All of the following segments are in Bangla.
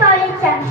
করে চাষ।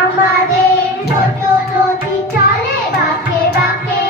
আমাদের ছোট নদী চলে বাঁকে বাঁকে,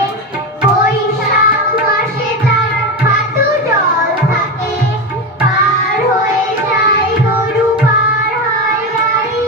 বৈশাখ মাসে তার হাঁটু জল থাকে। পার হয়ে যায় গরু, পার হয় গাড়ি,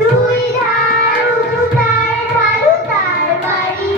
দুই ধার উঁচু তার, ঢালু তার বাড়ি।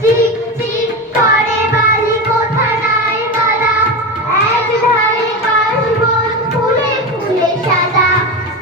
চিক চিক করে বালি, কোথা নাই কাদা, এক ধারে কাশবন ফুলে ফুলে সাদা।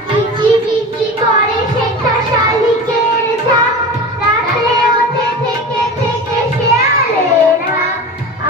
কিচি কিচি করে সেটা শালিকের ঝাঁক, রাতে ওঠে থেকে থেকে শেয়ালের হাঁক।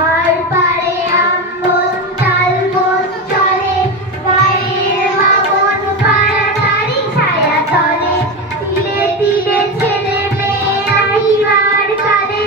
আর পারে আমবন তালবন চলে, গায়ের বামন পাড়া তারি ছায়া তলে। তীরে তীরে ছেলে মেয়ে আহিবার কালে,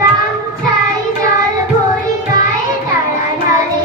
গামছায় জল ভরি গায়ে তারা ঢালে।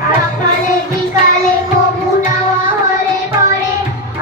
সকালে বিকালে কবু নাওয়া হলে পরে,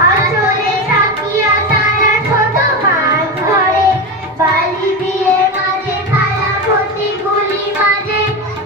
আঁচলে তাকিয়া তারা ছোট মাছ ধরে। বালি দিয়ে মাঝে থালা ভর্তি গুলি মাঝে,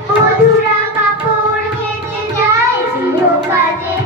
বধূরা কাপড় কেচে যায় গৃহ কাজে।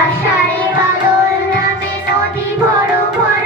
আষাঢ়ে বাদল নামে নদী ভর ভর,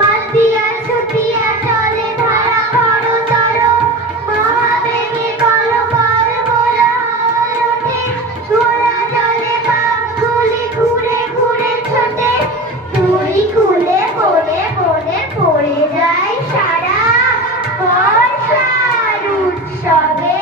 মাতিয়া ছুটিয়া চলে ধারা ঘরতর। মহাবেগে কল কল মোলা হল ওঠে, ঘোলা জলে পাখগুলি ঘুরে ঘুরে ছোটে। তুই খুলে বনে বনে পড়ে যায় সারা, বর্ষার উৎসবে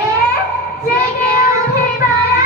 জেগে ওঠে পাড়া।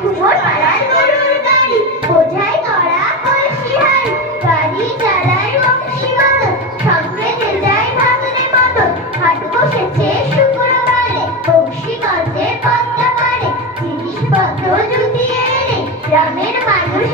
ঘুমোর পাড়ার গরুর গাড়ি, বোঝাই করা কলসি হাঁড়ি, গাড়ি চালায় বংশী মাদল, সঙ্গে যে যায় ভাগ্নে মদন। হাট বসেছে শুক্রবারে, বংশীগঞ্জে পদ্মা পাড়ে, জিনিসপত্র জুটিয়ে এনে গ্রামের মানুষ